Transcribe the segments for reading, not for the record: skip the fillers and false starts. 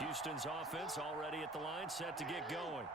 Houston's offense already at the line, set to get going.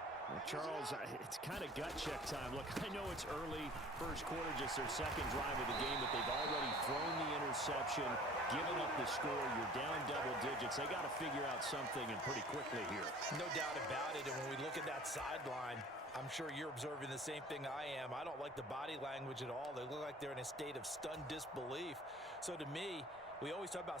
Well, Charles, it's kind of gut check time. Look, I know it's early, first quarter, just their second drive of the game, but they've already thrown the interception, given up the score. You're down double digits. They got to figure out something, and pretty quickly here. No doubt about it. And when we look at that sideline, I'm sure you're observing the same thing I am. I don't like the body language at all. They look like they're in a state of stunned disbelief. So to me, we always talk about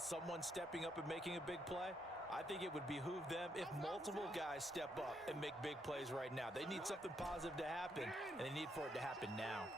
someone stepping up and making a big play. I think it would behoove them if multiple guys step up and make big plays right now. They need something positive to happen, and they need for it to happen now.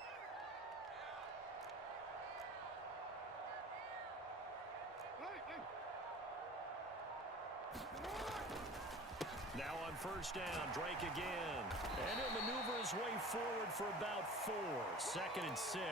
Now on first down, Drake again. And he'll maneuver his way forward for about 4. 2nd and 6.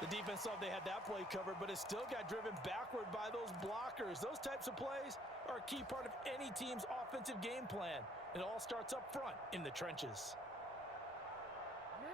The defense thought they had that play covered, but it still got driven backward by those blockers. Those types of plays are a key part of any team's offensive game plan. It all starts up front in the trenches.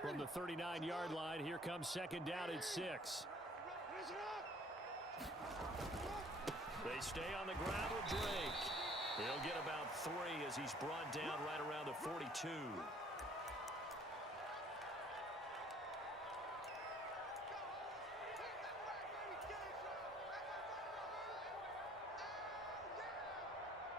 From the 39-yard line, here comes 2nd down and 6. They stay on the ground with Drake. He'll get about 3 as he's brought down right around the 42.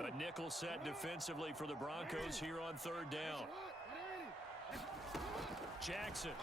A nickel set defensively for the Broncos here on 3rd down. Jackson.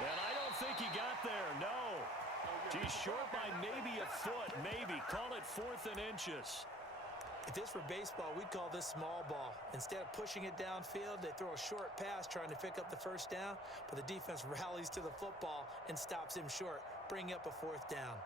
And I don't think he got there, no. He's short by maybe a foot, maybe. Call it 4th and inches. If this were baseball, we'd call this small ball. Instead of pushing it downfield, they throw a short pass trying to pick up the first down, but the defense rallies to the football and stops him short, bringing up a 4th down.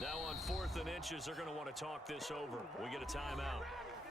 Now on 4th and inches, they're going to want to talk this over. We get a timeout.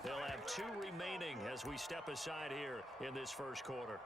They'll have 2 remaining as we step aside here in this first quarter.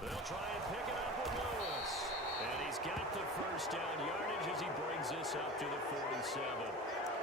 They'll try and pick it up with Lewis. And he's got the first down yardage as he brings this up to the 47.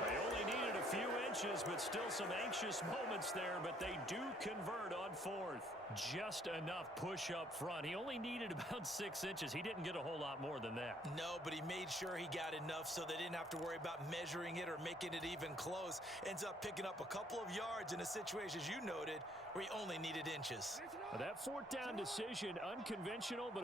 They only needed a few inches, but still some anxious moments there, but they do convert on 4th. Just enough push up front. He only needed about 6 inches. He didn't get a whole lot more than that. No, but he made sure he got enough so they didn't have to worry about measuring it or making it even close. Ends up picking up a couple of yards in a situation, as you noted, where he only needed inches. That 4th down decision, unconventional but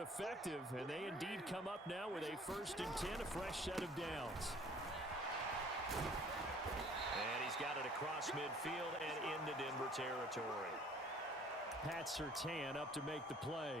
effective, and they indeed come up now with a 1st and 10, a fresh set of downs. And he's got it across midfield and into Denver territory. Pat Surtain up to make the play.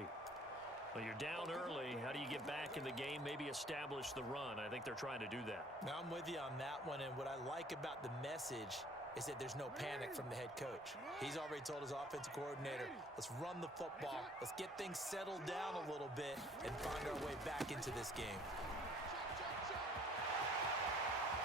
Well, you're down early. How do you get back in the game, maybe establish the run? I think they're trying to do that. Now, I'm with you on that one, and what I like about the message is that there's no panic from the head coach. He's already told his offensive coordinator, let's run the football, let's get things settled down a little bit and find our way back into this game.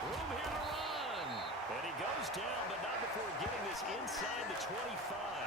Room here to run. And he goes down, but not before getting this inside the 25.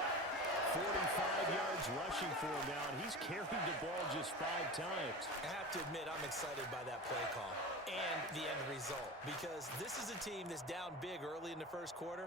45 yards rushing for him now, and he's carried the ball just 5 times. I have to admit, I'm excited by that play call and the end result, because this is a team that's down big early in the first quarter,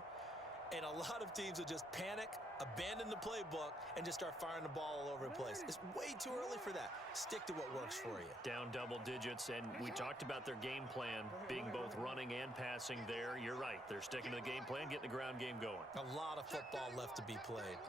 and a lot of teams will just panic, abandon the playbook, and just start firing the ball all over the place. It's way too early for that. Stick to what works for you. Down double digits, and we talked about their game plan being both running and passing there. You're right. They're sticking to the game plan, getting the ground game going. A lot of football left to be played.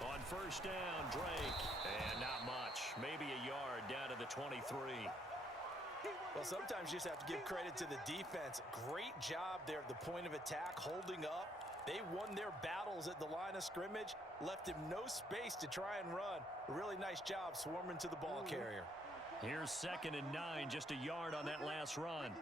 On first down, Drake. And not much. Maybe a yard down to the 23. Well, sometimes you just have to give credit to the defense. Great job there at the point of attack, holding up. They won their battles at the line of scrimmage, left him no space to try and run. A really nice job swarming to the ball carrier. Here's 2nd and 9, just a yard on that last run.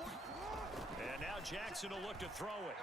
And now Jackson will look to throw it.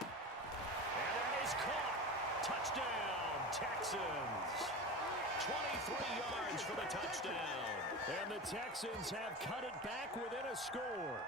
And that is caught. Touchdown, Texans. 23 yards for the touchdown. And the Texans have cut it back within a score.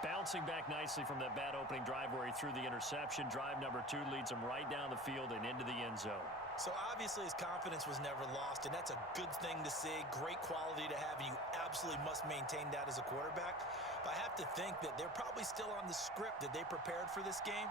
Bouncing back nicely from that bad opening drive where he threw the interception. Drive number 2 leads him right down the field and into the end zone. So obviously his confidence was never lost, and that's a good thing to see. Great quality to have, and you absolutely must maintain that as a quarterback. But I have to think that they're probably still on the script that they prepared for this game.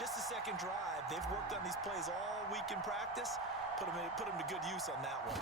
Just the second drive, they've worked on these plays all week in practice. Put them to good use on that one.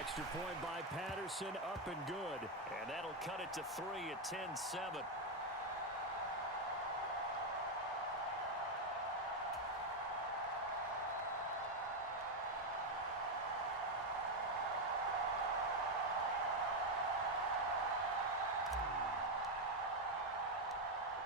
Extra point by Patterson, up and good. And that'll cut it to 3 at 10-7.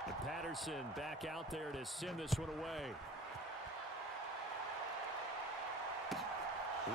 And Patterson back out there to send this one away.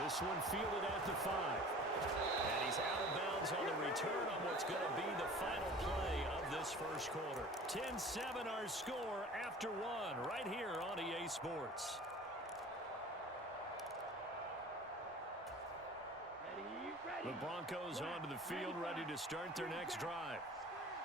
This one fielded at the 5. And he's out of bounds on the return on what's going to be the final play of this first quarter. 10-7 our score after 1 right here on EA Sports. The Broncos onto the field ready to start their next drive.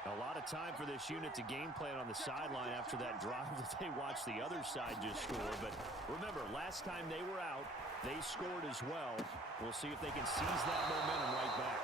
A lot of time for this unit to game plan on the sideline after that drive that they watched the other side just score. But remember, last time they were out, they scored as well. We'll see if they can seize that momentum right back.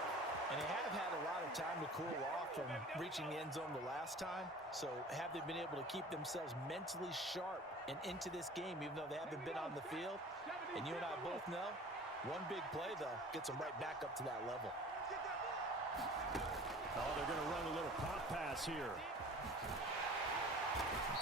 And they have had a lot of time to cool off from reaching the end zone the last time. So have they been able to keep themselves mentally sharp and into this game, even though they haven't been on the field? And you and I both know, one big play, though, gets them right back up to that level. Oh, they're going to run a little pop pass here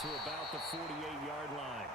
to about the 48-yard line.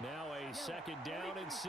Now a second down and 6.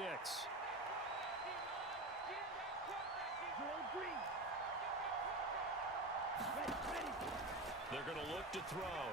They're going to look to throw.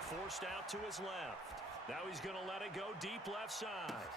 Forced out to his left. Now he's going to let it go deep left side.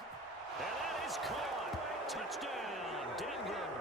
And that is caught. Touchdown, Denver.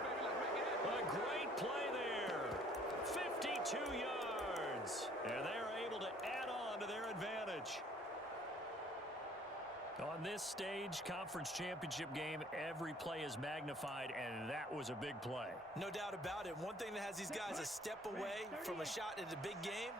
A great play there. 52 yards. And they are able to add on to their advantage. On this stage, conference championship game, every play is magnified, and that was a big play. No doubt about it. One thing that has these guys a step away from a shot at a big game,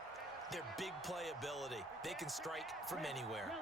their big play ability. They can strike from anywhere.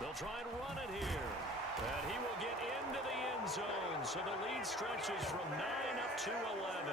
They'll try and run it here. And he will get into the end zone, so the lead stretches from 9 up to 11.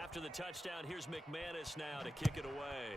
After the touchdown, here's McManus now to kick it away.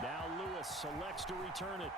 Now Lewis selects to return it.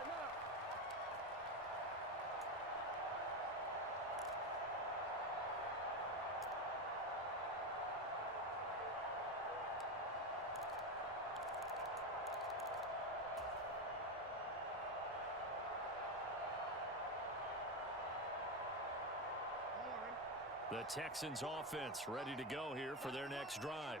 The Texans offense ready to go here for their next drive.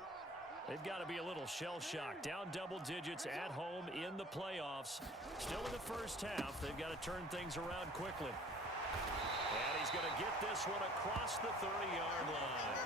They've got to be a little shell-shocked. Down double digits at home in the playoffs. Still in the first half. They've got to turn things around quickly. And he's going to get this one across the 30-yard line.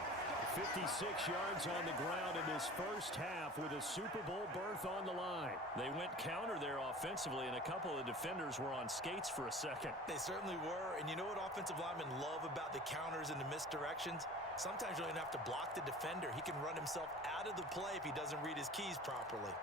56 yards on the ground in this first half with a Super Bowl berth on the line. They went counter there offensively, and a couple of defenders were on skates for a second. They certainly were. And you know what offensive linemen love about the counters and the misdirections? Sometimes you don't even have to block the defender. He can run himself out of the play if he doesn't read his keys properly.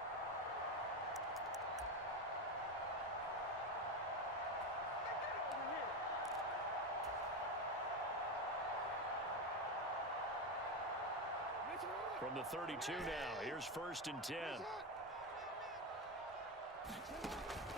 From the 32 now, here's 1st and 10.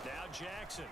Now Jackson.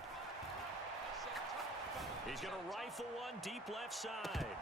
He's going to rifle one deep left side.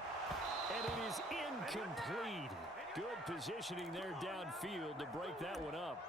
And it is incomplete. Good positioning there downfield to break that one up.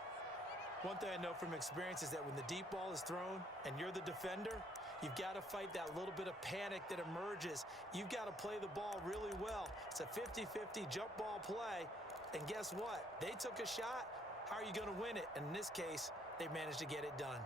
One thing I know from experience is that when the deep ball is thrown and you're the defender, you've got to fight that little bit of panic that emerges. You've got to play the ball really well. It's a 50-50 jump ball play. And guess what? They took a shot. How are you going to win it? And in this case, they managed to get it done.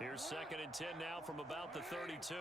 Here's 2nd and 10 now from about the 32.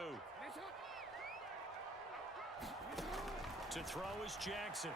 To throw is Jackson.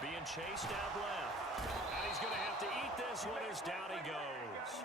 Being chased out left. And he's going to have to eat this one as down he goes.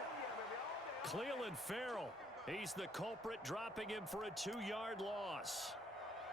Cleveland Farrell. He's the culprit, dropping him for a 2-yard loss.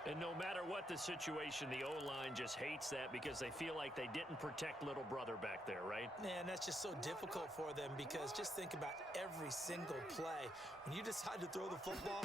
And no matter what the situation, the O-line just hates that because they feel like they didn't protect little brother back there, right? Man, that's just so difficult for them because just think about every single play. When you decide to throw the football,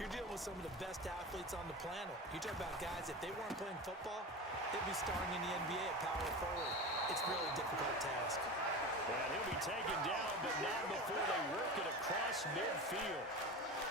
you're dealing with some of the best athletes on the planet. You talk about guys, if they weren't playing football, they'd be starring in the NBA at power forward. It's a really difficult task. And he'll be taken down, but not before they work it across midfield.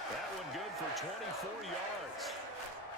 That one good for 24 yards.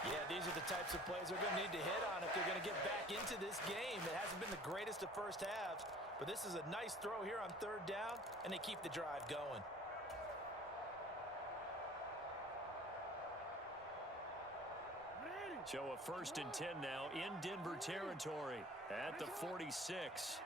Yeah, these are the types of plays they're going to need to hit on if they're going to get back into this game. It hasn't been the greatest of first halves, but this is a nice throw here on 3rd down, and they keep the drive going. So a 1st and 10 now in Denver territory at the 46.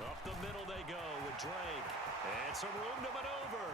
Up the middle they go with Drake. And some room to maneuver.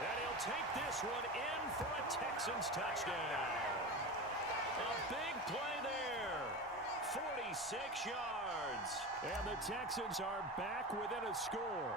And he'll take this one in for a Texans touchdown. A big play there. 46 yards. And the Texans are back within a score.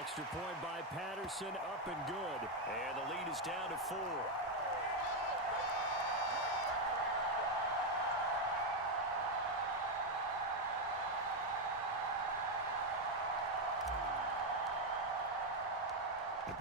Extra point by Patterson, up and good. And the lead is down to 4.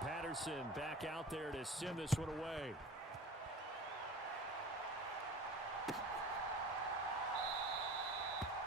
Patterson back out there to send this one away.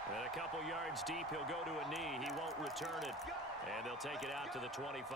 And a couple yards deep, he'll go to a knee. He won't return it. And they'll take it out to the 25.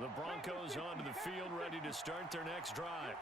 The Broncos onto the field, ready to start their next drive.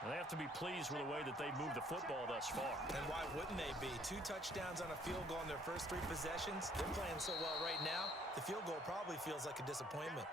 They have to be pleased with the way that they've moved the football thus far. And why wouldn't they be? 2 touchdowns on a field goal in their first 3 possessions. They're playing so well right now, the field goal probably feels like a disappointment.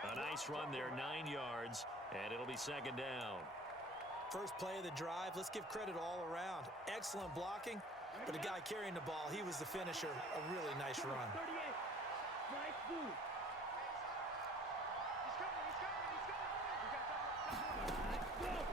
A nice run there, 9 yards, and it'll be 2nd down. First play of the drive, let's give credit all around. Excellent blocking, but the guy carrying the ball, he was the finisher. A really nice run.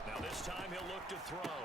Now this time he'll look to throw.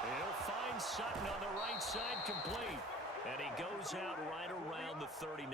He'll find Sutton on the right side, complete. And he goes out right around the 39.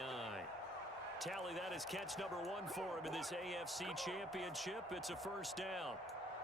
Tally, that is catch number 1 for him in this AFC Championship. It's a 1st down.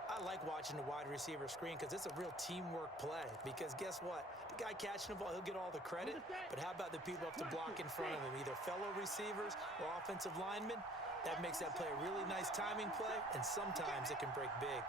I like watching the wide receiver screen because it's a real teamwork play. Because guess what? The guy catching the ball, he'll get all the credit. But how about the people up to block in front of him, either fellow receivers or offensive linemen? That makes that play a really nice timing play, and sometimes it can break big.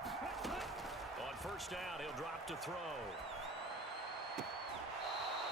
On 1st down, he'll drop to throw.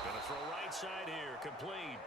Gonna throw right side here, complete.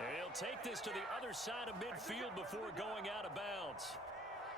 And he'll take this to the other side of midfield before going out of bounds.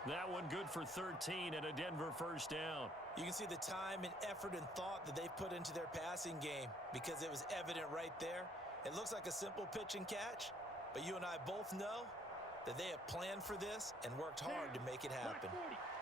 That one good for 13 and a Denver 1st down. You can see the time and effort and thought that they've put into their passing game because it was evident right there. It looks like a simple pitch and catch, but you and I both know that they have planned for this and worked hard to make it happen.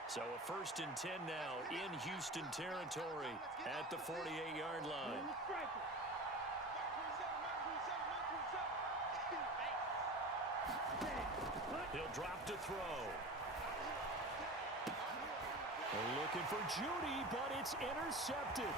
So a 1st and 10 now in Houston territory at the 48-yard line. He'll drop to throw. Looking for Judy, but it's intercepted.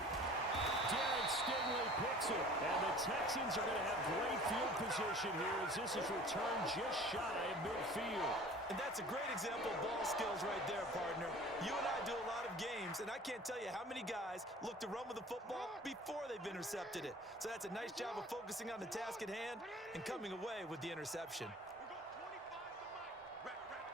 Derek Stingley picks it, and the Texans are going to have great field position here as this is returned just shy of midfield. And that's a great example of ball skills right there, partner. You and I do a lot of games, and I can't tell you how many guys look to run with the football before they've intercepted it. So that's a nice job of focusing on the task at hand and coming away with the interception.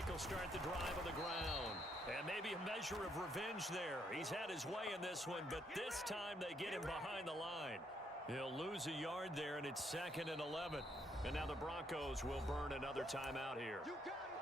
Drake will start the drive on the ground. And maybe a measure of revenge there. He's had his way in this one, but this time they get him behind the line. He'll lose a yard there, and it's 2nd and 11. And now the Broncos will burn another timeout here.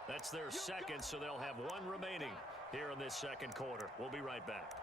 That's their second, so they'll have one remaining here in this second quarter. We'll be right back.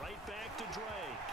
Right back to Drake.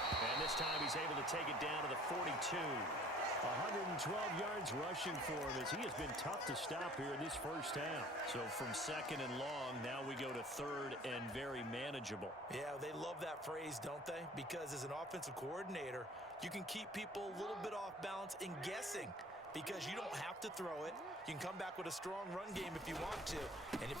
And this time he's able to take it down to the 42. 112 yards rushing for him as he has been tough to stop here in this first half. So from 2nd and long, now we go to 3rd and very manageable. Yeah, they love that phrase, don't they? Because as an offensive coordinator, you can keep people a little bit off balance and guessing because you don't have to throw it. You can come back with a strong run game if you want to. And if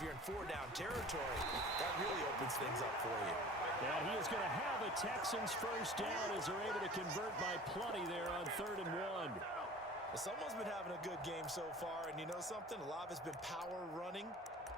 you're in 4-down territory, that really opens things up for you. And he is going to have a Texans first down as they're able to convert by plenty there on 3rd and 1. Well, someone's been having a good game so far, and you know something? A lot of it's been power running.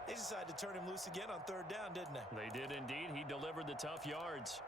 They decided to turn him loose again on 3rd down, didn't they? They did indeed. He delivered the tough yards.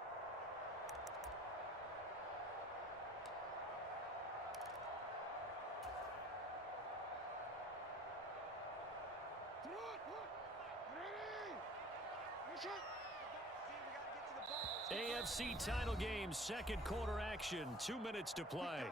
AFC title game, second quarter action, 2 minutes to play.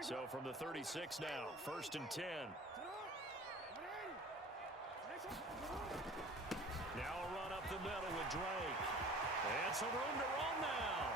So from the 36 now, 1st and 10. Now a run up the middle with Drake. And some room to run now.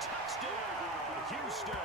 Touchdown, Houston.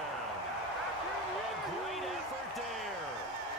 A great effort there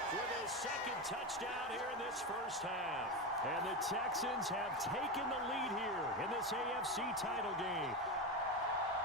with his second touchdown here in this first half. And the Texans have taken the lead here in this AFC title game.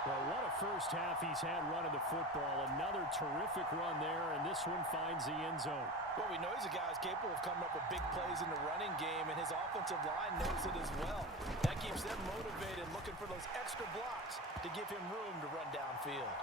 Well, what a first half he's had running the football. Another terrific run there, and this one finds the end zone. Well, we know he's a guy who's capable of coming up with big plays in the running game, and his offensive line knows it as well. That keeps them motivated, looking for those extra blocks to give him room to run downfield.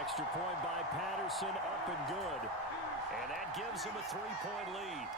Extra point by Patterson, up and good. And that gives him a 3-point lead.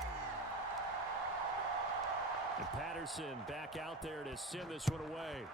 And Patterson back out there to send this one away.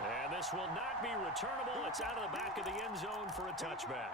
And this will not be returnable. It's out of the back of the end zone for a touchback.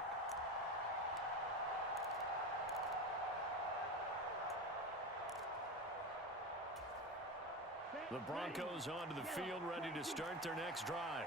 The Broncos onto the field, ready to start their next drive.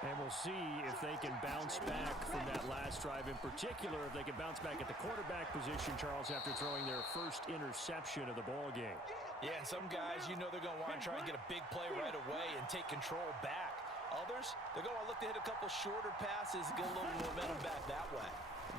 And we'll see if they can bounce back from that last drive. In particular, if they can bounce back at the quarterback position, Charles, after throwing their first interception of the ball game. Yeah, and some guys, you know they're going to want to try and get a big play right away and take control back. Others, they're going to look to hit a couple shorter passes and get a little momentum back that way.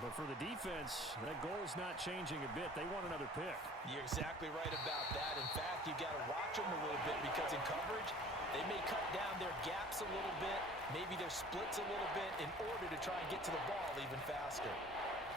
But for the defense, that goal's not changing a bit. They want another pick. You're exactly right about that. In fact, you got to watch them a little bit because in coverage, they may cut down their gaps a little bit, maybe their splits a little bit in order to try and get to the ball even faster.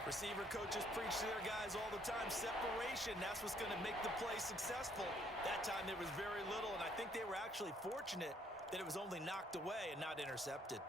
Receiver coaches preach to their guys all the time, separation, that's what's going to make the play successful. That time there was very little, and I think they were actually fortunate that it was only knocked away and not intercepted.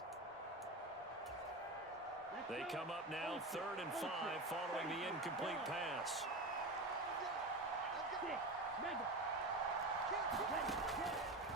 They come up now, 3rd and 5, following the incomplete pass.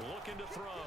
Looking to throw.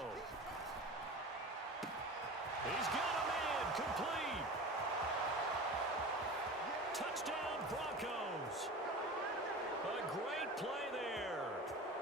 He's got a man, complete. Touchdown, Broncos. A great play there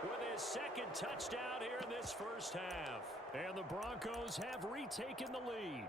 with his second touchdown here in this first half. And the Broncos have retaken the lead.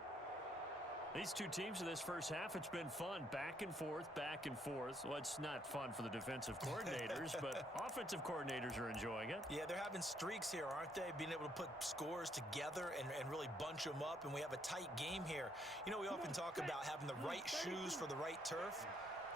These two teams in this first half, it's been fun. Back and forth, back and forth. Well, it's not fun for the defensive coordinators, but offensive coordinators are enjoying it. Yeah, they're having streaks here, aren't they? Being able to put scores together and really bunch them up, and we have a tight game here. You know, we often talk about having the right shoes for the right turf.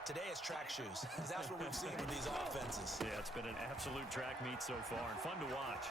Today it's track shoes, because that's what we've seen with these offenses. Yeah, it's been an absolute track meet so far and fun to watch.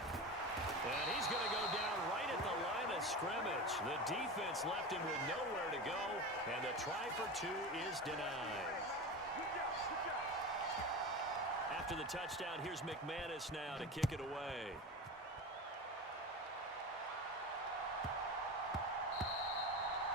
And he's going to go down right at the line of scrimmage. The defense left him with nowhere to go, and the try for two is denied. After the touchdown, here's McManus now to kick it away.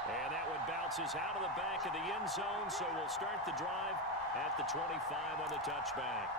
And that one bounces out of the back of the end zone, so we'll start the drive at the 25 on the touchback.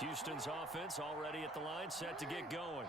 Houston's offense already at the line, set to get going.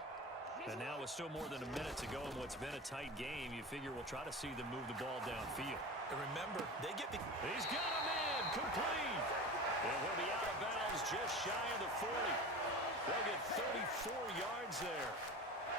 And now with still more than a minute to go in what's been a tight game, you figure we'll try to see them move the ball downfield. And remember, they get the... He's got a man, complete. And we'll be out of bounds just shy of the 40. They'll get 34 yards there.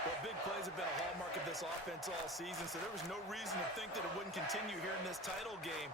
Well, big plays have been a hallmark of this offense all season, so there was no reason to think that it wouldn't continue here in this title game.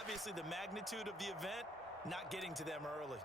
Obviously, the magnitude of the event, not getting to them early.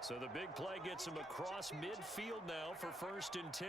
So the big play gets him across midfield now for 1st and 10.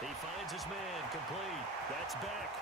He finds his man, complete. That's back.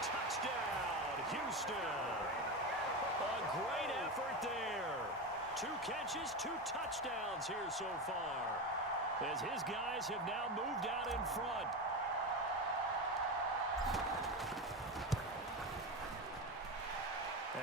Touchdown, Houston. A great effort there. 2 catches, 2 touchdowns here so far, as his guys have now moved out in front.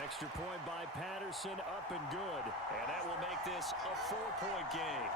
Extra point by Patterson, up and good. And that will make this a 4-point game.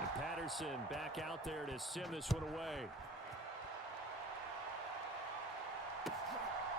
And Patterson back out there to send this one away.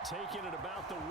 Taking it about the 1.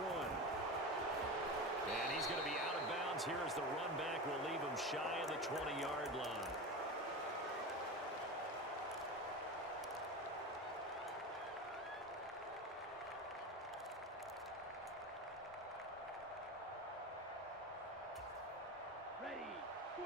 And he's going to be out of bounds here as the run back will leave him shy of the 20-yard line.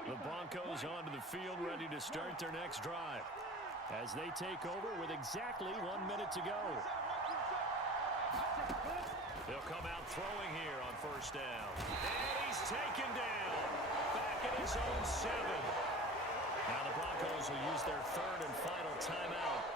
The Broncos onto the field, ready to start their next drive as they take over with exactly 1 minute to go. They'll come out throwing here on 1st down. And he's taken down. Back at his own 7. Now the Broncos will use their 3rd and final timeout,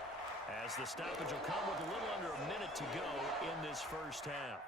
as the stoppage will come with a little under a minute to go in this 1st half.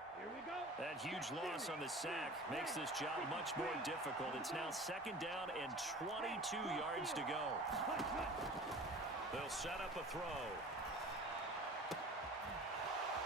That huge loss on the sack makes this job much more difficult. It's now 2nd down and 22 yards to go. They'll set up a throw.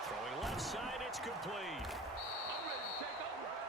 Throwing left side, it's complete.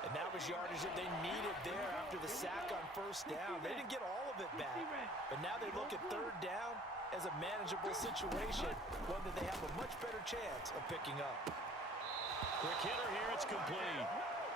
And that was yardage that they needed there after the sack on 1st down. They didn't get all of it back, but now they look at 3rd down as a manageable situation, one that they have a much better chance of picking up. Quick hitter here, it's complete.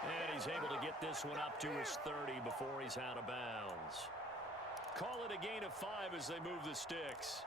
And he's able to get this one up to his 30 before he's out of bounds. Call it a gain of 5 as they move the sticks.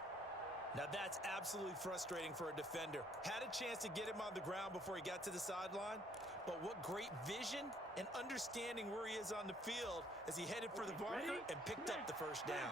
Now that's absolutely frustrating for a defender. Had a chance to get him on the ground before he got to the sideline, but what great vision and understanding where he is on the field as he headed for the marker and picked up the 1st down.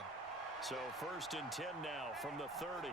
So 1st and 10 now from the 30.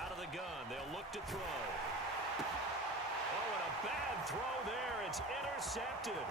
Out of the gun, they'll look to throw. Oh, and a bad throw there. It's intercepted.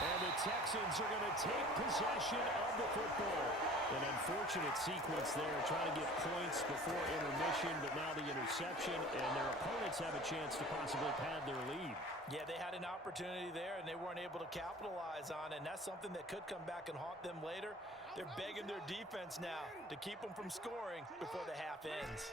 And the Texans are going to take possession of the football. An unfortunate sequence there, trying to get points before intermission, but now the interception, and their opponents have a chance to possibly pad their lead. Yeah, they had an opportunity there, and they weren't able to capitalize on it, and that's something that could come back and haunt them later. They're begging their defense now to keep them from scoring before the half ends.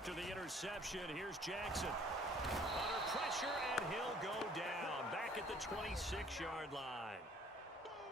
After the interception, here's Jackson. Under pressure, and he'll go down. Back at the 26-yard line.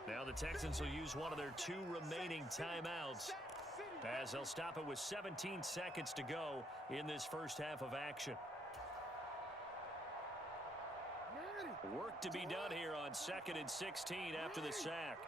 Now the Texans will use one of their 2 remaining timeouts as they'll stop it with 17 seconds to go in this first half of action. Work to be done here on 2nd and 16 after the sack.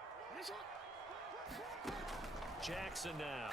Jackson now.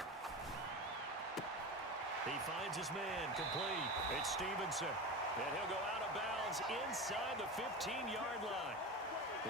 He finds his man complete. It's Stevenson. And he'll go out of bounds inside the 15-yard line.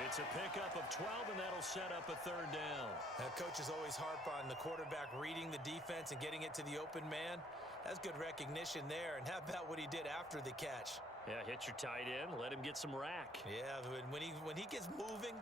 It's a pickup of 12, and that'll set up a 3rd down. Coaches always harp on the quarterback reading the defense and getting it to the open man. That's good recognition there. And how about what he did after the catch? Yeah, hit your tight end, let him get some rack. Yeah, when he gets moving,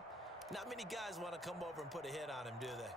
not many guys want to come over and put a hit on him, do they?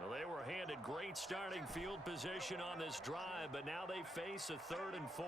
Well, they were handed great starting field position on this drive, but now they face a 3rd and 4.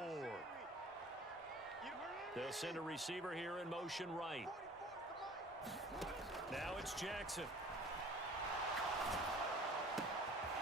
They'll send a receiver here in motion right. Now it's Jackson.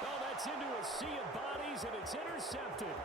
Oh, that's into a sea of bodies, and it's intercepted.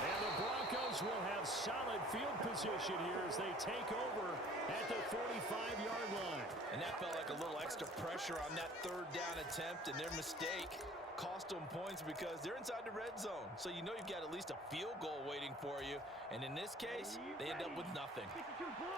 And the Broncos will have solid field position here as they take over at the 45-yard line. And that felt like a little extra pressure on that 3rd down attempt, and their mistake cost them points because they're inside the red zone. So you know you've got at least a field goal waiting for you. And in this case, they end up with nothing.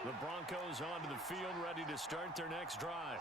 The Broncos onto the field ready to start their next drive.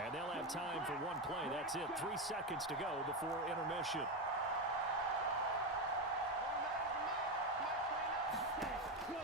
And they'll have time for 1 play. That's it. 3 seconds to go before intermission.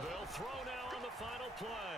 They'll throw now on the final play.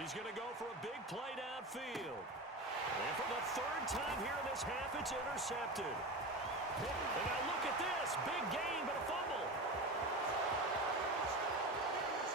He's going to go for a big play downfield. And for the 3rd time here in this half, it's intercepted. And now look at this. Big gain, but a fumble.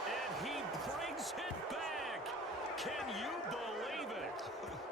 And he brings it back. Can you believe it?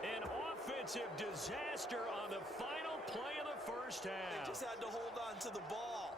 An offensive disaster on the final play of the first half. They just had to hold on to the ball.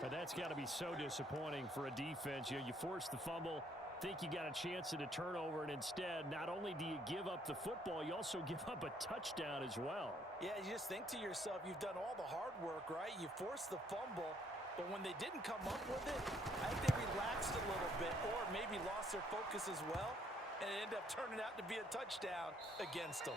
But that's got to be so disappointing for a defense. You force the fumble, think you got a chance at a turnover, and instead, not only do you give up the football, you also give up a touchdown as well. Yeah, you just think to yourself, you've done all the hard work, right? You forced the fumble, but when they didn't come up with it, I think they relaxed a little bit or maybe lost their focus as well, and it ended up turning out to be a touchdown against them.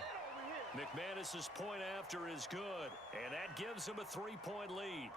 McManus's point after is good, and that gives them a 3-point lead.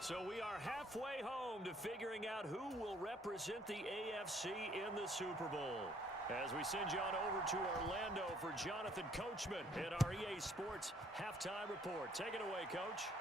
So we are halfway home to figuring out who will represent the AFC in the Super Bowl. As we send you on over to Orlando for Jonathan Coachman in our EA Sports Halftime Report. Take it away, Coach.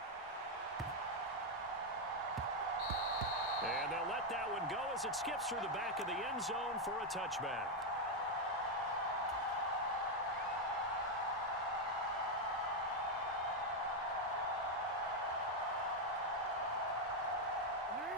And they'll let that one go as it skips through the back of the end zone for a touchback.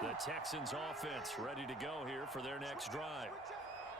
The Texans offense ready to go here for their next drive.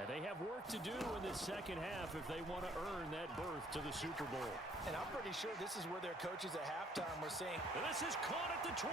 And they have work to do in the second half if they want to earn that berth to the Super Bowl. And I'm pretty sure this is where their coaches at halftime were saying, and this is caught at the 20.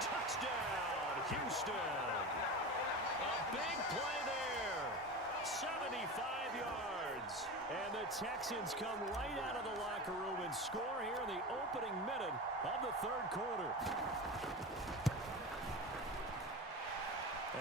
Touchdown, Houston. A big play there. 75 yards. And the Texans come right out of the locker room and score here in the opening minute of the 3rd quarter.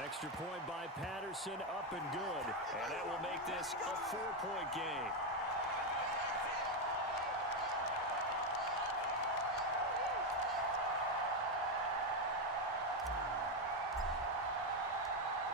Extra point by Patterson, up and good. And that will make this a 4-point game.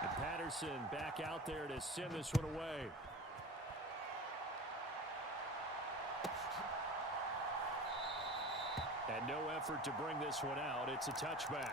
And Patterson back out there to send this one away. And no effort to bring this one out. It's a touchback.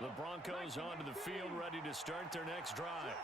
The Broncos onto the field ready to start their next drive.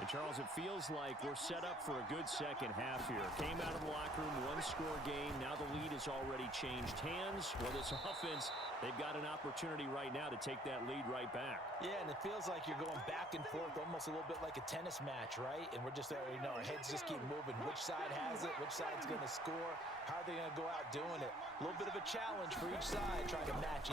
And, Charles, it feels like we're set up for a good second half here. Came out of the locker room, 1-score game. Now the lead has already changed hands. Well, this offense, they've got an opportunity right now to take that lead right back. Yeah, and it feels like you're going back and forth almost a little bit like a tennis match, right? And we're just there, our heads just keep moving. Which side has it? Which side's going to score? How are they going to go out doing it? A little bit of a challenge for each side trying to match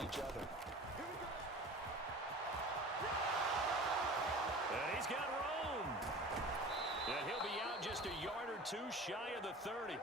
each other. He's got room. And he'll be out just a yard or two shy of the 30.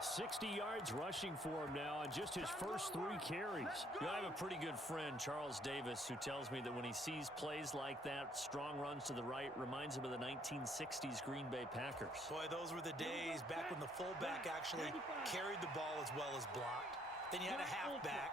60 yards rushing for him now on just his first 3 carries. I have a pretty good friend, Charles Davis, who tells me that when he sees plays like that, strong runs to the right, reminds him of the 1960s Green Bay Packers. Boy, those were the days back when the fullback actually carried the ball as well as blocked. Then you had a halfback.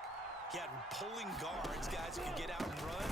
You had pulling guards, guys who could get out and run.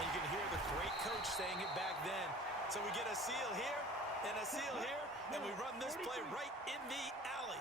And you can hear the great coach saying it back then. So we get a seal here and a seal here, and we run this play right in the alley.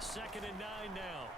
2nd and 9 now.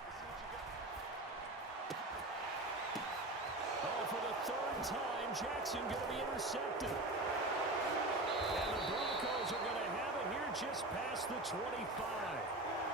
Oh, for the 3rd time, Jackson going to be intercepted. And the Broncos are going to have it here just past the 25.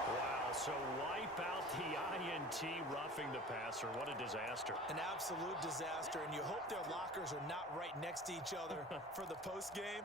Wow, so wipe out the INT roughing the passer. What a disaster. An absolute disaster, and you hope their lockers are not right next to each other for the postgame.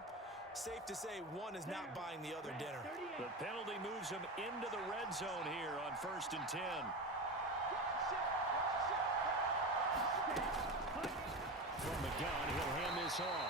Safe to say one is not buying the other dinner. The penalty moves him into the red zone here on 1st and 10. From the gun, he'll hand this off.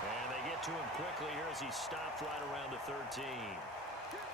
And they get to him quickly here as he stopped right around the 13.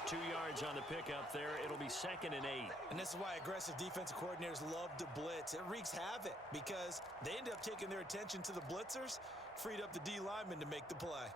2 yards on the pickup there. It'll be 2nd and 8. And this is why aggressive defensive coordinators love to blitz. It wreaks havoc because they end up taking their attention to the blitzers, freed up the D lineman to make the play.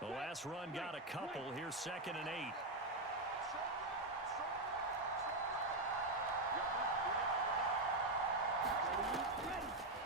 The last run got a couple. Here's 2nd and 8.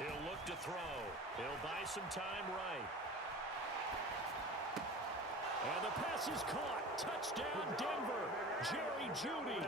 He'll look to throw. He'll buy some time right. And the pass is caught. Touchdown, Denver. Jerry Jeudy.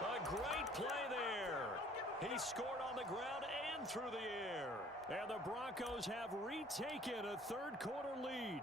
A great play there. He scored on the ground and through the air. And the Broncos have retaken a 3rd quarter lead.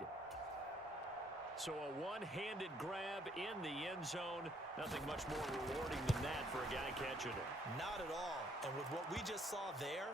So a one-handed grab in the end zone. Nothing much more rewarding than that for a guy catching it. Not at all. And with what we just saw there,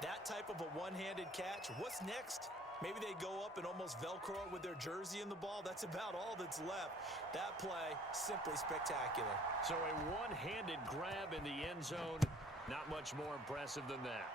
that type of a one-handed catch, what's next? Maybe they go up and almost Velcro with their jersey in the ball. That's about all that's left. That play, simply spectacular. So a one-handed grab in the end zone. Not much more impressive than that.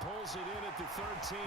Pulls it in at the 13.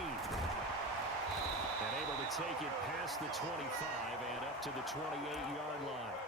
And able to take it past the 25 and up to the 28-yard line.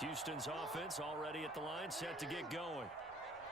Houston's offense already at the line, set to get going.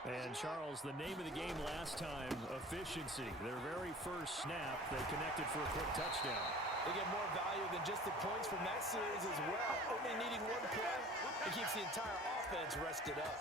And, Charles, the name of the game last time, efficiency. Their very first snap, they connected for a quick touchdown. They get more value than just the points from that series as well. Only needing one play, it keeps the entire offense rested up.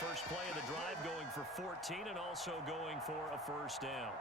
First play of the drive going for 14 and also going for a first down.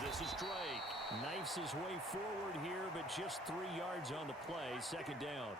This is Drake. Knifes his way forward here, but just 3 yards on the play. 2nd down.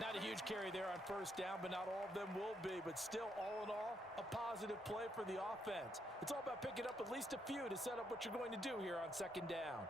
Not a huge carry there on first down, but not all of them will be. But still, all in all, a positive play for the offense. It's all about picking up at least a few to set up what you're going to do here on 2nd down.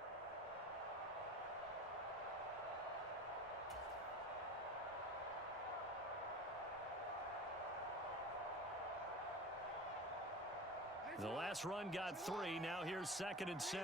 The last run got 3. Now here's 2nd and 7.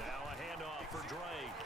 Now a handoff for Drake.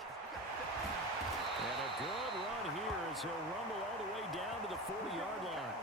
And a good run here as he'll rumble all the way down to the 40-yard line.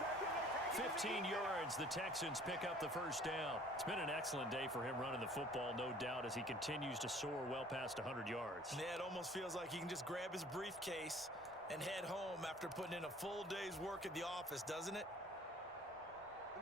15 yards, the Texans pick up the first down. It's been an excellent day for him running the football, no doubt, as he continues to soar well past 100 yards. Yeah, it almost feels like he can just grab his briefcase and head home after putting in a full day's work at the office, doesn't it?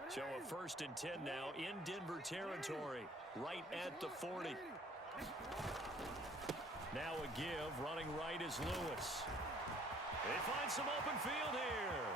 So a 1st and 10 now in Denver territory, right at the 40. Now a give, running right is Lewis. They find some open field here.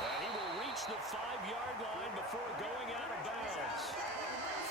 And he will reach the 5-yard line before going out of bounds.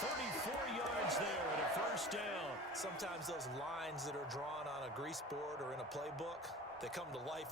34 yards there and a first down. Sometimes those lines that are drawn on a grease board or in a playbook, They come to life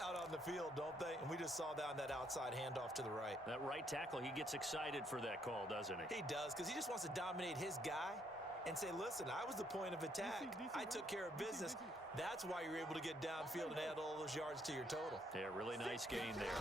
out on the field, don't they? And we just saw that on that outside handoff to the right. That right tackle, he gets excited for that call, doesn't he? He does, because he just wants to dominate his guy and say, listen, I was the point of attack. I took care of business. That's why you're able to get downfield and add all those yards to your total. Yeah, really nice gain there.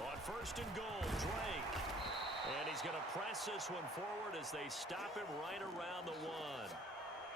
On 1st and goal, Drake. And he's going to press this one forward as they stop him right around the 1.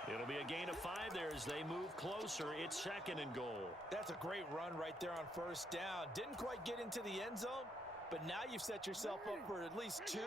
It'll be a gain of 5 there as they move closer. It's 2nd and goal. That's a great run right there on 1st down. Didn't quite get into the end zone, but now you've set yourself up for at least 2,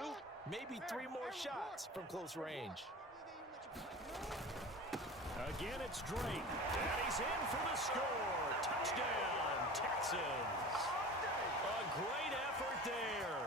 maybe 3 more shots from close range. Again, it's Drake. And he's in for the score. Touchdown, Texans. A great effort there.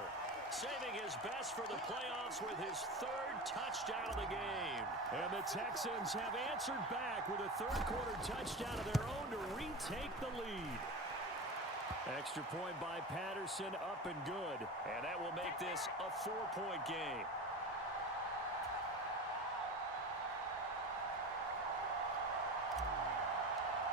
Saving his best for the playoffs with his 3rd touchdown of the game. And the Texans have answered back with a 3rd quarter touchdown of their own to retake the lead. Extra point by Patterson, up and good. And that will make this a 4-point game.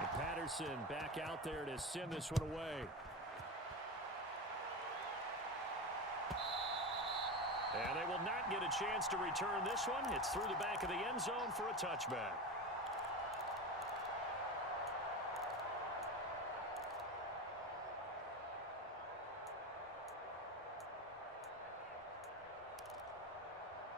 And Patterson back out there to send this one away. And they will not get a chance to return this one. It's through the back of the end zone for a touchback.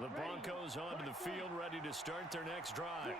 The Broncos onto the field, ready to start their next drive.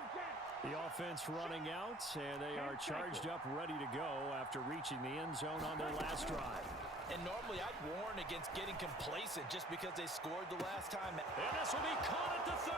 The offense running out, and they are charged up, ready to go after reaching the end zone on their last drive. And normally I'd warn against getting complacent just because they scored the last time. And this will be caught at the 30.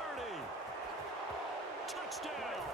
Touchdown.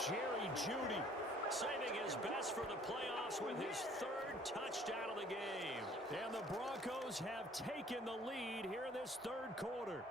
Jerry Jeudy saving his best for the playoffs with his 3rd touchdown of the game. And the Broncos have taken the lead here in this 3rd quarter.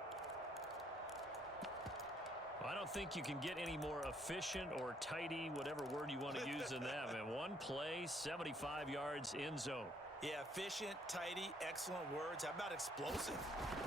I don't think you can get any more efficient or tidy, whatever word you want to use in that. And one play, 75 yards in zone. Yeah, efficient, tidy, excellent words. How about explosive?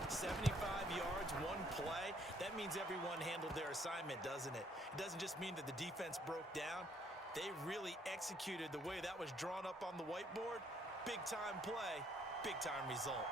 75 yards, one play. That means everyone handled their assignment, doesn't it? It doesn't just mean that the defense broke down. They really executed the way that was drawn up on the whiteboard. Big-time play, big-time result.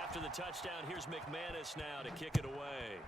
After the touchdown, here's McManus now to kick it away.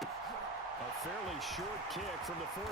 A fairly short kick from the 14.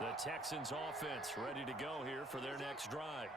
The Texans offense ready to go here for their next drive.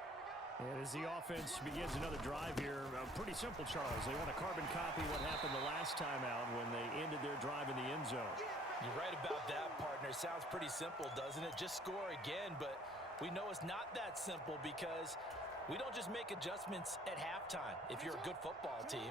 And as the offense begins another drive here, pretty simple, Charles. They want to carbon copy what happened the last time out when they ended their drive in the end zone. You're right about that, partner. Sounds pretty simple, doesn't it? Just score again, but we know it's not that simple because we don't just make adjustments at halftime. If you're a good football team,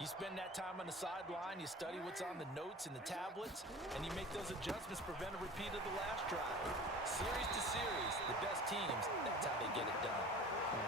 you spend that time on the sideline, you study what's on the notes and the tablets, and you make those adjustments, prevent a repeat of the last drive. Series to series, the best teams, that's how they get it done.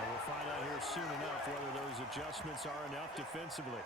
We'll find out here soon enough whether those adjustments are enough defensively.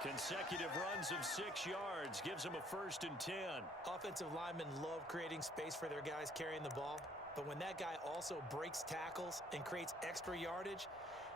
Consecutive runs of 6 yards gives them a 1st and 10. Offensive linemen love creating space for their guys carrying the ball, but when that guy also breaks tackles and creates extra yardage,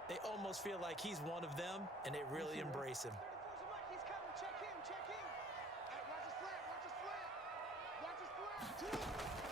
they almost feel like he's one of them, and they really embrace him.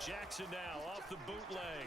Jackson now off the bootleg.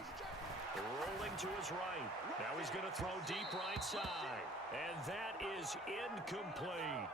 Rolling to his right. Now he's going to throw deep right side. And that is incomplete.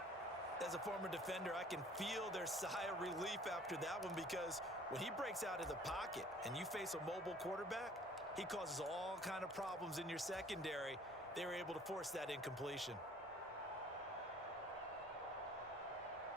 As a former defender, I can feel their sigh of relief after that one because when he breaks out of the pocket and you face a mobile quarterback, he causes all kind of problems in your secondary. They were able to force that incompletion.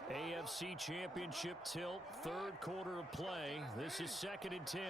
AFC Championship tilt, 3rd quarter of play. This is 2nd and 10.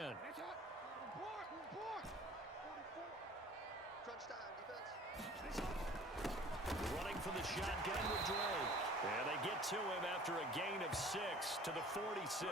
Running for the shotgun with Drake. And they get to him after a gain of 6 to the 46.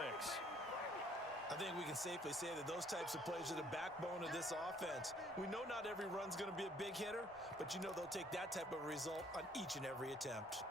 I'm think we can safely say that those types of plays are the backbone of this offense. We know not every run's going to be a big hitter, but you know they'll take that type of result on each and every attempt.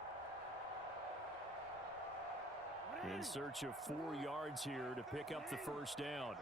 In search of 4 yards here to pick up the first down.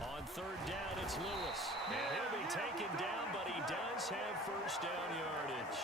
On third down, it's Lewis. And he'll be taken down, but he does have first down yardage.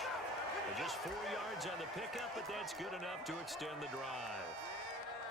Just 4 yards on the pickup, but that's good enough to extend the drive.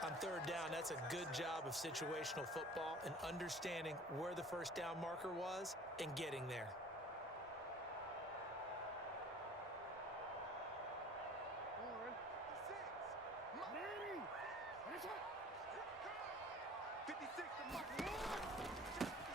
On third down, that's a good job of situational football and understanding where the first down marker was and getting there.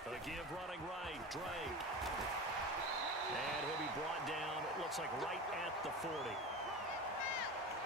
The give running right, Drake. And he'll be brought down, it looks like right at the 40.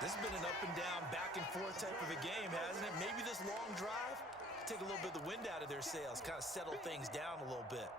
This has been an up and down, back and forth type of a game, hasn't it? Maybe this long drive, take a little bit of the wind out of their sails, kind of settle things down a little bit.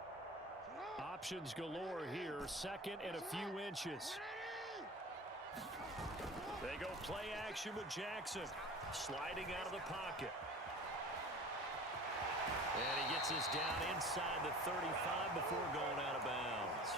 Options galore here, second and a few inches. They go play action with Jackson, sliding out of the pocket. And he gets us down inside the 35 before going out of bounds.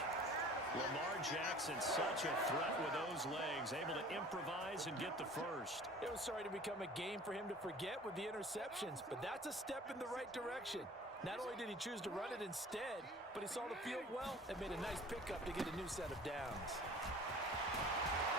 Lamar Jackson, such a threat with those legs, able to improvise and get the first. It was starting to become a game for him to forget with the interceptions, but that's a step in the right direction. Not only did he choose to run it instead, but he saw the field well and made a nice pickup to get a new set of downs.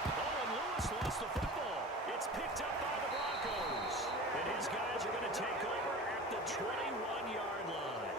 Oh, and Lewis lost the football. It's picked up by the Broncos. And his guys are going to take over at the 21-yard line.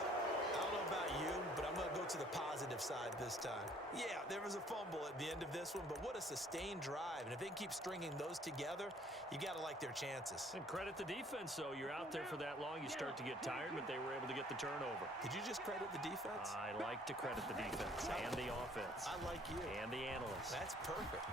I don't know about you, but I'm going to go to the positive side this time. Yeah, there was a fumble at the end of this one, but what a sustained drive. And if they keep stringing those together, you got to like their chances. And credit the defense, though. You're out there for that long, you start to get tired, but they were able to get the turnover. Did you just credit the defense? I like to credit the defense and the offense. I like you. And the analysts. That's perfect.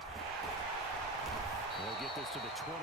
They'll get this to the 24,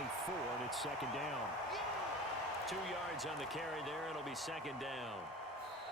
and it's second down. 2 yards on the carry there. It'll be second down.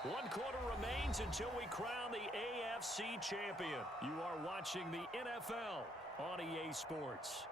1 quarter remains until we crown the AFC champion. You are watching the NFL on EA Sports.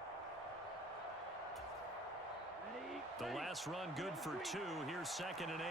The last run good for 2. Here's second and 8.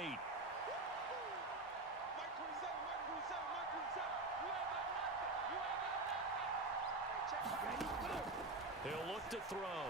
He'll look to throw.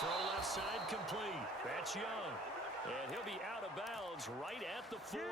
Throw left side complete. That's Young. And he'll be out of bounds right at the 40.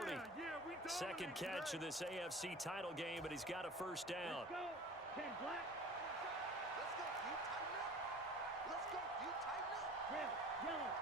Second catch of this AFC title game, but he's got a first down. Let's go. Ken Black. Let's go. You tighten up. Let's go. You tighten up. Red, yellow.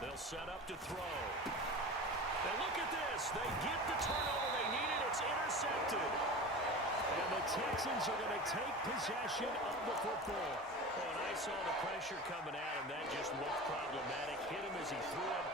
They'll set up to throw. And look at this. They get the turnover they needed. It's intercepted. And the Texans are going to take possession of the football. Oh, and I saw the pressure coming at him. That just looked problematic. Hit him as he threw it,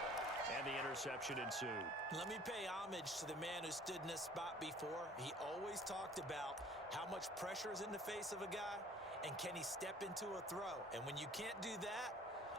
and the interception ensued. Let me pay homage to the man who stood in this spot before. He always talked about how much pressure is in the face of a guy, and can he step into a throw? And when you can't do that,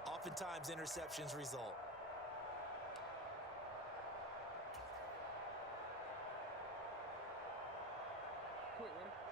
oftentimes interceptions result.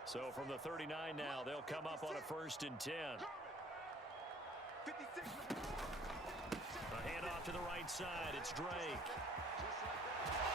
So from the 39 now, they'll come up on a 1st and 10. A handoff to the right side. It's Drake.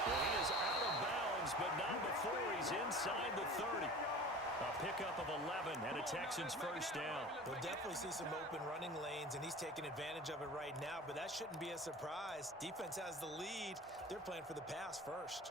Well, he is out of bounds, but not before he's inside the 30. A pickup of 11 and a Texans first down. We'll definitely see some open running lanes, and he's taking advantage of it right now, but that shouldn't be a surprise. Defense has the lead. They're playing for the pass first.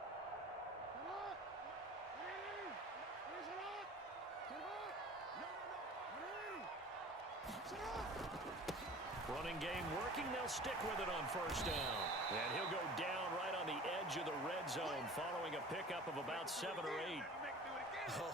Running game working. They'll stick with it on first down. And he'll go down right on the edge of the red zone following a pickup of about 7 or 8.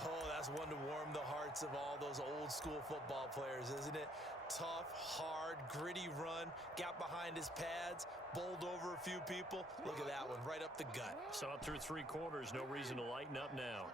Oh, that's one to warm the hearts of all those old school football players, isn't it? Tough, hard, gritty run, got behind his pads, bowled over a few people. Look at that one, right up the gut. Saw it through 3 quarters, no reason to lighten up now.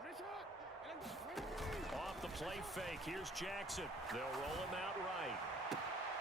Off the play fake, here's Jackson. They'll roll him out right.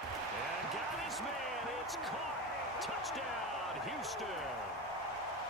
And got his man, it's caught. Touchdown, Houston.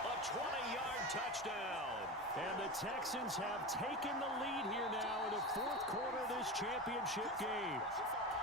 A 20-yard touchdown. And the Texans have taken the lead here now in the 4th quarter. conference championship game.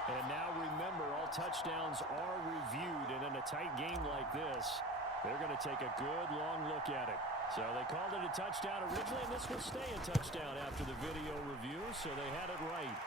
And now remember, all touchdowns are reviewed, and in a tight game like this, they're going to take a good long look at it. So they called it a touchdown originally, and this will stay a touchdown after the video review, so they had it right.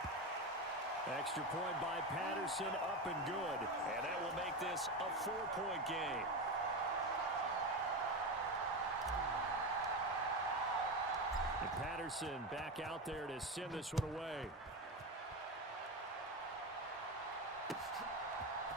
Extra point by Patterson, up and good. And that will make this a 4-point game. And Patterson back out there to send this one away.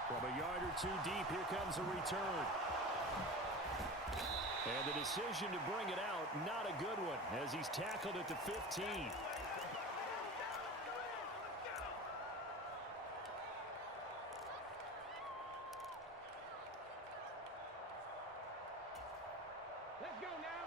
From a yard or two deep, here comes a return. And the decision to bring it out, not a good one, as he's tackled at the 15.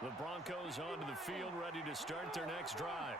The Broncos onto the field, ready to start their next drive.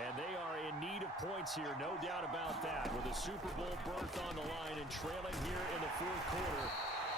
And they are in need of points here, no doubt about that. With a Super Bowl berth on the line and trailing here in the fourth quarter,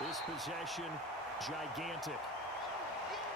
this possession, gigantic.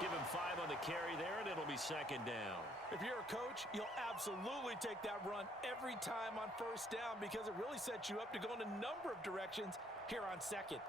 Give him 5 on the carry there, and it'll be second down. If you're a coach, you'll absolutely take that run every time on first down because it really sets you up to go in a number of directions here on second.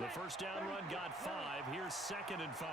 The first down run got 5. Here's second and 5.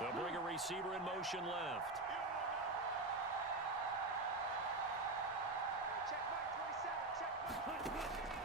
They'll bring a receiver in motion left.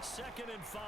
Second and 5.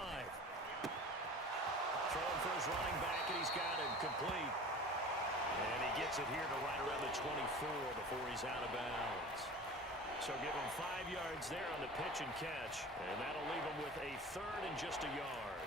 Throwing for his running back, and he's got him complete. And he gets it here to right around the 24 before he's out of bounds. So give him 5 yards there on the pitch and catch, and that'll leave him with a third and just a yard.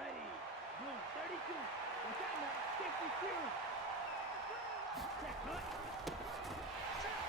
Ready, blue 32.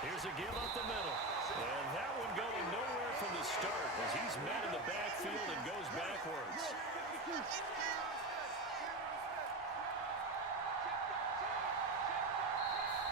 Here's a give up the middle, and that one going nowhere from the start as he's met in the backfield and goes backwards.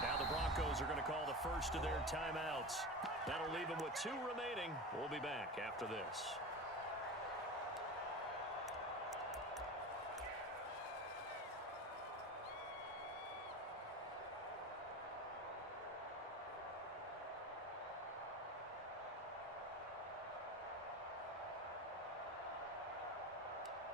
Now the Broncos are going to call the first of their timeouts. That'll leave them with 2 remaining. We'll be back after this.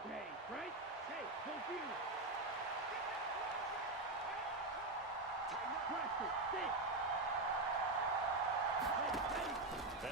Okay, Frank, hey, go field.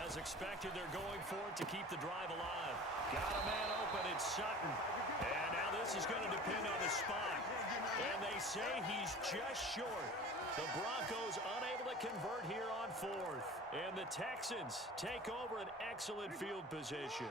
As expected, they're going for it to keep the drive alive. Got a man open, it's Sutton. And now this is going to depend on the spot. And they say he's just short. The Broncos unable to convert here on 4th. And the Texans take over an excellent field position.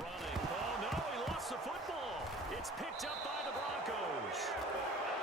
Running. Oh, no, he lost the football. It's picked up by the Broncos.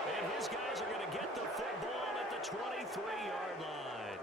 And his guys are going to get the football at the 23-yard line.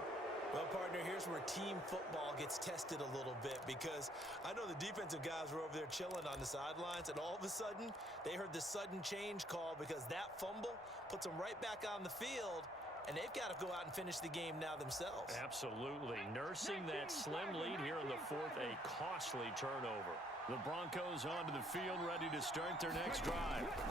Well, partner, here's where team football gets tested a little bit because I know the defensive guys were over there chilling on the sidelines, and all of a sudden, they heard the sudden change call because that fumble puts them right back on the field, and they've got to go out and finish the game now themselves. Absolutely. Nursing that slim lead here in the 4th, a costly turnover. The Broncos onto the field, ready to start their next drive.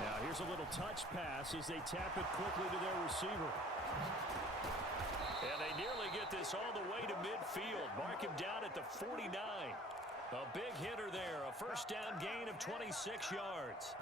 Now, here's a little touch pass as they tap it quickly to their receiver. And they nearly get this all the way to midfield. Mark him down at the 49. A big hitter there, a first down gain of 26 yards.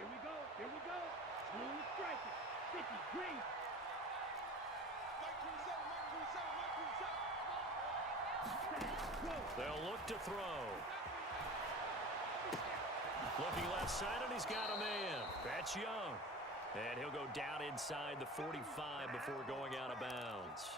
Here we go, here we go. Smooth striker, 50, green. They'll look to throw. Looking left side, and he's got a man. That's Young. And he'll go down inside the 45 before going out of bounds.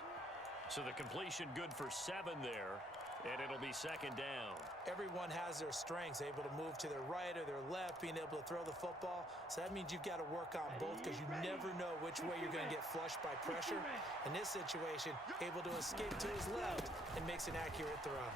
So the completion good for 7 there. And it'll be second down. Everyone has their strengths, able to move to their right or their left, being able to throw the football. So that means you've got to work on both because you never know which way you're going to get flushed by pressure. In this situation, able to escape to his left and makes an accurate throw.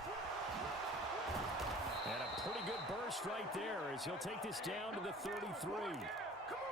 And a pretty good burst right there as he'll take this down to the 33.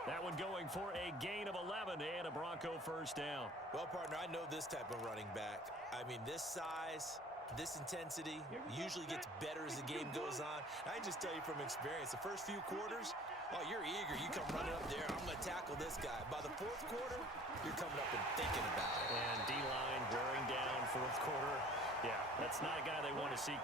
That one going for a gain of 11 and a Bronco first down. Well, partner, I know this type of running back. I mean, this size, this intensity usually gets better as the game goes on. I can just tell you from experience, the first few quarters, oh, you're eager. You come running up there, I'm going to tackle this guy. By the fourth quarter, you're coming up and thinking about it. And D-line wearing down fourth quarter. Yeah, that's not a guy they want to see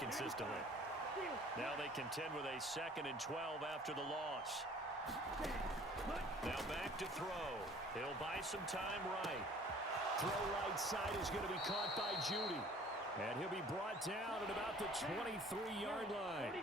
consistently. Now they contend with a 2nd and 12 after the loss. Now back to throw. He'll buy some time right. Throw right side is going to be caught by Judy. And he'll be brought down at about the 23-yard line.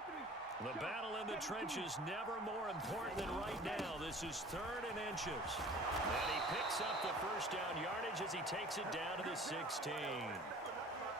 The battle in the trenches never more important than right now. This is 3rd and inches. And he picks up the first down yardage as he takes it down to the 16.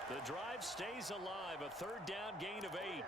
The drive stays alive. A 3rd down gain of 8.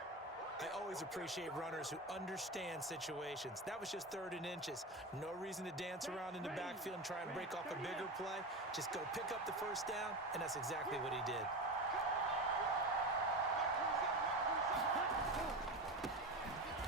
I always appreciate runners who understand situations. That was just 3rd and inches. No reason to dance around in the backfield and try and break off a bigger play. Just go pick up the first down, and that's exactly what he did.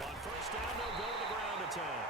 On first down, they'll go to the ground attack.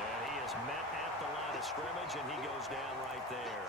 And he is met at the line of scrimmage, and he goes down right there.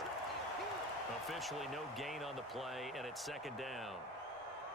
Officially no gain on the play, and it's 2nd down.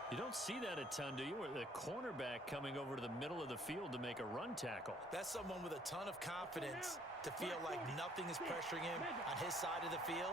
You don't see that a ton, do you? Where the cornerback coming over to the middle of the field to make a run tackle. That's someone with a ton of confidence to feel like nothing is pressuring him on his side of the field.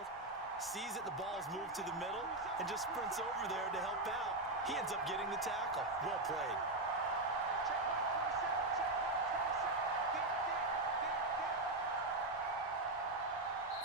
Sees that the ball's moved to the middle and just sprints over there to help out. He ends up getting the tackle. Well played.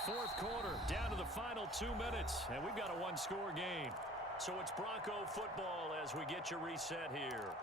Fourth quarter, down to the final 2 minutes, and we've got a one-score game. So it's Bronco football as we get your reset here.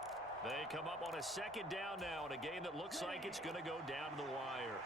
They come up on a 2nd down now in a game that looks like it's going to go down to the wire.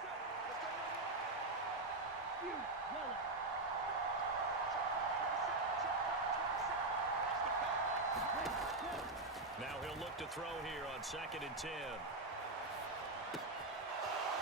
Now he'll look to throw here on 2nd and 10.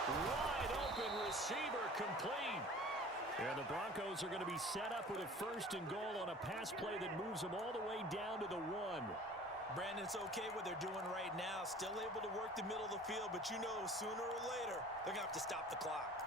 Wide open receiver complete. And the Broncos are going to be set up with a 1st and goal on a pass play that moves them all the way down to the 1. Brandon, it's okay what they're doing right now. Still able to work the middle of the field, but you know sooner or later they're going to have to stop the clock.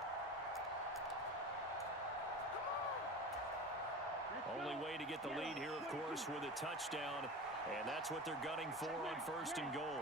Only way to get the lead here, of course, with a touchdown. And that's what they're gunning for on 1st and goal.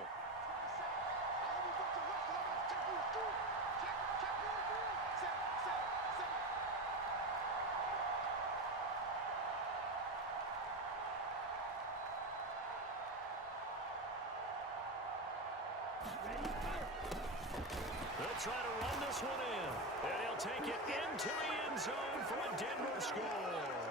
They'll try to run this one in. And he'll take it into the end zone for a Denver score.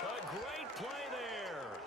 A great play there.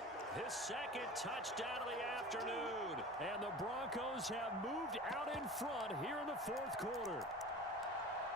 His 2nd touchdown of the afternoon. And the Broncos have moved out in front here in the 4th quarter.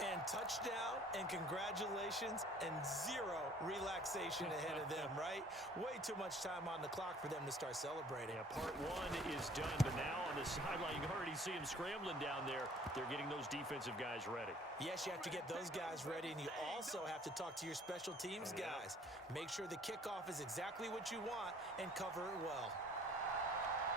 And touchdown and congratulations and 0 relaxation ahead of them, right? Way too much time on the clock for them to start celebrating. Yeah, part 1 is done, but now on the sideline, you can already see him scrambling down there. They're getting those defensive guys ready. Yes, you have to get those guys ready, and you also have to talk to your special teams guys. Make sure the kickoff is exactly what you want and cover it well.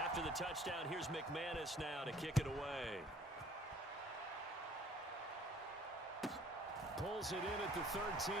After the touchdown, here's McManus now to kick it away. Pulls it in at the 13.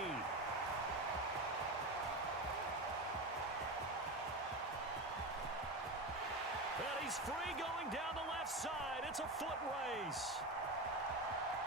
And he's free going down the left side. It's a foot race.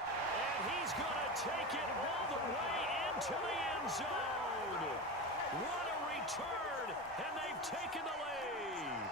And he's going to take it all the way into the end zone. What a return, and they've taken the lead.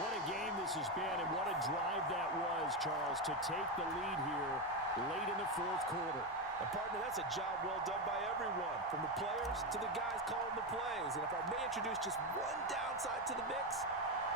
What a game this has been, and what a drive that was, Charles, to take the lead here late in the 4th quarter. And partner, that's a job well done by everyone, from the players to the guys calling the plays. And if I may introduce just one downside to the mix,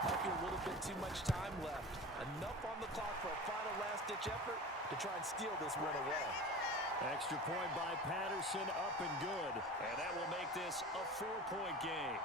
might be a little bit too much time left. Enough on the clock for a final last-ditch effort to try and steal this one away. Extra point by Patterson, up and good. And that will make this a 4-point game.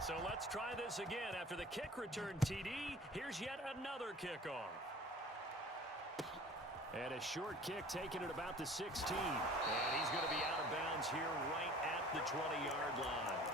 So let's try this again. After the kick return TD, here's yet another kickoff. And a short kick taken at about the 16. And he's going to be out of bounds here right at the 20-yard line.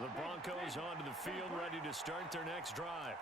The Broncos onto the field, ready to start their next drive.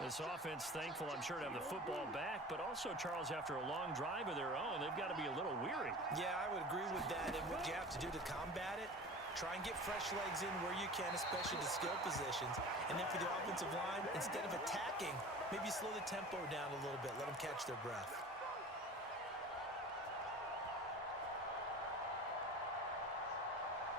This offense thankful, I'm sure, to have the football back, but also, Charles, after a long drive of their own, they've got to be a little weary. Yeah, I would agree with that. And what you have to do to combat it, try and get fresh legs in where you can, especially the skill positions. And then for the offensive line, instead of attacking, maybe slow the tempo down a little bit. Let them catch their breath.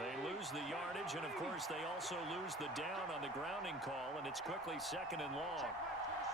They lose the yardage, and, of course, they also lose the down on the grounding call, and it's quickly 2nd and long.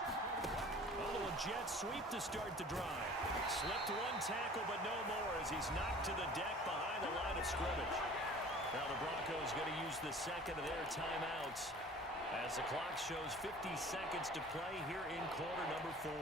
A little jet sweep to start the drive. Slipped one tackle, but no more as he's knocked to the deck behind the line of scrimmage. Now the Broncos going to use the second of their timeouts as the clock shows 50 seconds to play here in quarter number 4.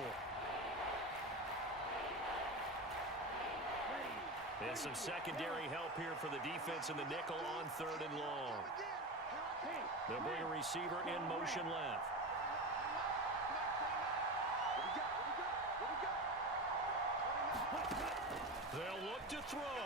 And some secondary help here for the defense in the nickel on 3rd and long. They'll bring a receiver in motion left. They'll look to throw.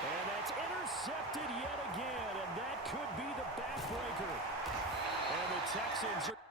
And that's intercepted yet again, and that could be the backbreaker. And the Texans are